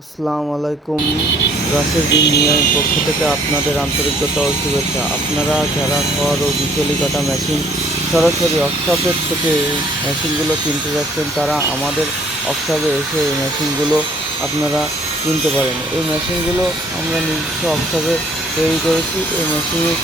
আসসালামু আলাইকুম। রাশেদ ইঞ্জিনিয়ারিং পক্ষ থেকে আপনাদের আন্তরিকতা ও শুভেচ্ছা। আপনারা যারা খড় ও বিচুলি কাটা মেশিন সরাসরি ওয়ার্কশপের থেকে এই মেশিনগুলো কিনতে যাচ্ছেন, তারা আমাদের ওয়ার্কশপে এসে এই মেশিনগুলো আপনারা কিনতে পারেন। এই মেশিনগুলো আমরা নিজস্ব ওয়ার্কশপে তৈরি করেছি। এই মেশিনের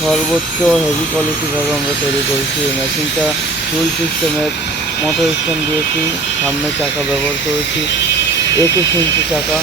সর্বোচ্চ হেভি কোয়ালিটিভাবে আমরা তৈরি করেছি। এই মেশিনটা টুল সিস্টেমের মোটর স্ট্যান্ড দিয়েছি, সামনে চাকা ব্যবহার করেছি 21 ইঞ্চি চাকা।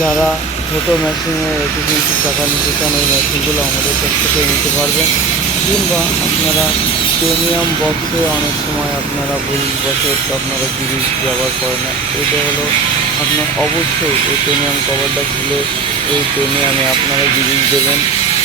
যারা ছোটো মেশিনে 21 ইঞ্চি চাকা নিতে চান, এই মেশিনগুলো আমাদের কাছ থেকে নিতে পারবেন। কিংবা আপনারা প্রিমিয়াম বক্সে অনেক সময় আপনারা ভুলবশত আপনারা গিরিজ ব্যবহার করেন না, এটা হলো আপনার অবশ্যই এই প্রিমিয়াম কভারটা খুলে এই প্রিমিয়ামে আপনারা গিরিজ দেবেন।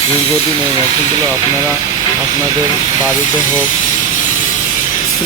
দীর্ঘদিন এই মেশিনগুলো আপনারা আপনাদের বাড়িতে হোক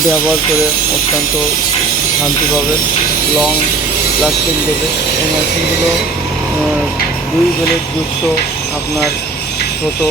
ব্যবহার করে অত্যন্ত শান্তি পাবেন, লং লাস্টিং দেবে। এই মেশিনগুলো 2 ব্লেড যুক্ত আপনার ছোটো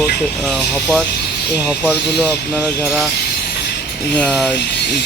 হপার। এই হপারগুলো আপনারা যারা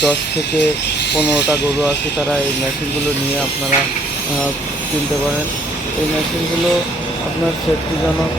10 থেকে 15টা গরু আছে, তারা এই মেশিনগুলো নিয়ে আপনারা কিনতে পারেন। এই মেশিনগুলো আপনার সেফটিজনক।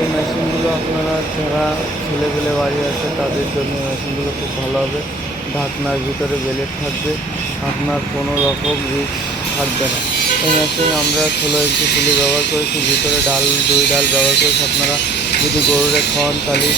এই মেশিনগুলো আপনারা যারা ছেলেপেলে বাড়ি আছে তাদের জন্য এই মেশিনগুলো খুব ভালো হবে। ঢাকনার ভিতরে ব্লেড থাকবে, আপনার কোনো রকম রিস্ক থাকবে না। এই মেশিনে আমরা 16 ইঞ্চি পুলি ব্যবহার করেছি, ভিতরে 2 ডাল ব্যবহার করেছি। আপনারা যদি গরুরে খাওয়ান তাহলে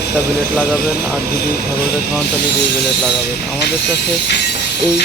একটা ব্লেড লাগাবেন, আর যদি ছাগলরে খাওয়ান তাহলে 2 ব্লেড লাগাবেন। আমাদের কাছে এই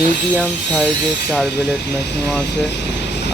মিডিয়াম সাইজের 4 ব্লেড মেশিনও আছে।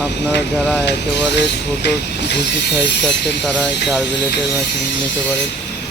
আপনারা যারা একেবারে ছোটো ভুসি সাইজ চাচ্ছেন, তারা 4 ব্লেডের মেশিন নিতে পারেন।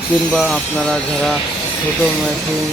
কিংবা আপনারা যারা ছোটো মেশিন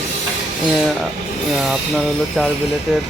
আপনার হলো 4 ব্লেডের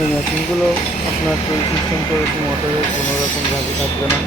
এই মেশিনগুলো আপনার টুল সিস্টেম করেছি, মোটরের কোনো রকম ঝাঁকি থাকবে না।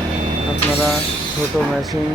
আপনারা ছোটো মেশিন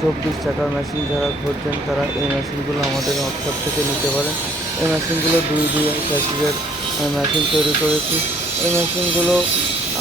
24 চাকার মেশিন যারা খুঁজছেন, তারা এই মেশিনগুলো আমাদের ওয়ার্কশপ থেকে নিতে পারেন। এই মেশিনগুলো 2 স্যাচিসের মেশিন তৈরি করেছি। এই মেশিনগুলো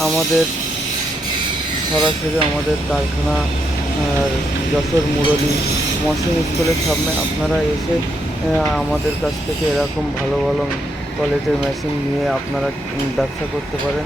আমাদের সরাসরি আমাদের কারখানা যশোর মুরলী মহসিন স্কুলের সামনে। আপনারা এসে আমাদের কাছ থেকে এরকম ভালো ভালো কোয়ালিটির মেশিন নিয়ে আপনারা ব্যবসা করতে পারেন।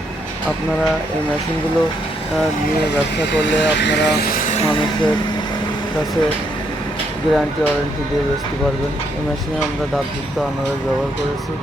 আপনারা এই মেশিনগুলো নিয়ে ব্যবসা করলে আপনারা মানুষের কাছে গ্যারান্টি ওয়ারেন্টি দিয়ে বেচতে পারবেন। এই মেশিনে আমরা দাঁতযুক্ত আনারস ব্যবহার করেছি,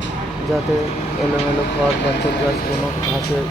যাতে এলোমেলো খড় গাছের গাছ কোনো ঘাসের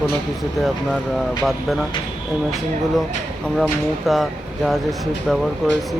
কোনো কিছুতে আপনার বাঁধবে না। এই মেশিনগুলো আমরা মোটা জাহাজের শিপ ব্যবহার করেছি।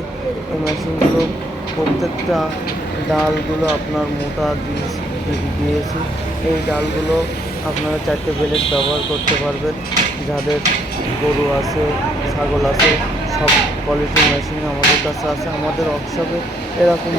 এই মেশিনগুলো প্রত্যেকটা ডালগুলো আপনার মোটা দিয়েছি। এই ডালগুলো আপনারা 4টে ব্লেড ব্যবহার করতে পারবেন। যাদের গরু আছে, ছাগল আছে, সব কোয়ালিটির মেশিন আমাদের কাছে আছে। আমাদের ওয়ার্কশপে এরকম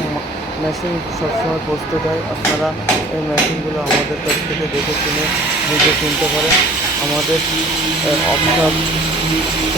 মেশিন সবসময় প্রস্তুত হয়। আপনারা এই মেশিনগুলো আমাদের কাছ থেকে দেখে শুনে নিজে কিনতে পারেন। আমাদের ওয়ার্কশপ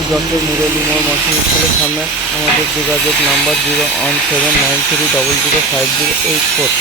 যশোর মুরলী মোড় মহসিন স্কুলের সামনে। আমাদের যোগাযোগ নাম্বার 0179300505084।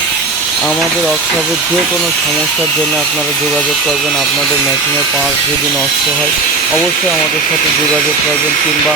আমাদের ওয়ার্কশপে যে কোনো সমস্যার জন্য আপনারা যোগাযোগ করবেন। আপনাদের মেশিনের পার্টস যদি নষ্ট হয়, অবশ্যই আমাদের সাথে যোগাযোগ করবেন। কিংবা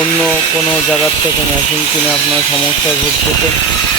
অন্য কোনো জায়গার থেকে মেশিন কিনে আপনারা সমস্যায় ভুগতেছেন,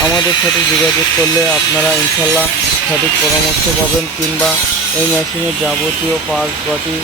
আমাদের সাথে যোগাযোগ করলে আপনারা ইনশাল্লাহ সঠিক পরামর্শ পাবেন। কিংবা এই মেশিনের যাবতীয় পার্টস বাটি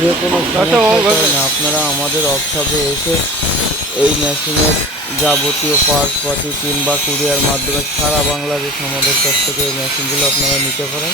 যে কোনো সমস্যার কারণে আপনারা আমাদের ওয়ার্কশপে এসে এই মেশিনের যাবতীয় পার্টস পাতি কিংবা কুরিয়ার মাধ্যমে সারা বাংলাদেশ আমাদের কাছ থেকে এই মেশিনগুলো আপনারা নিতে পারেন।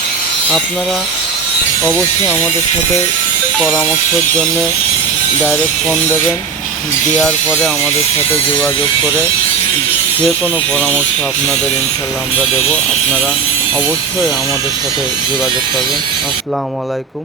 আপনারা অবশ্যই আমাদের সাথে পরামর্শের জন্য ডাইরেক্ট ফোন দেবেন। দেওয়ার পরে আমাদের সাথে যোগাযোগ করে যে কোনো পরামর্শ আপনাদের ইনশাল্লাহ আমরা দেব। আপনারা অবশ্যই আমাদের সাথে যোগাযোগ করবেন। আসসালামু আলাইকুম।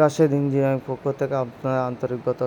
রাশেদ ইঞ্জিনিয়ারিং পক্ষ থেকে আপনার আন্তরিকতা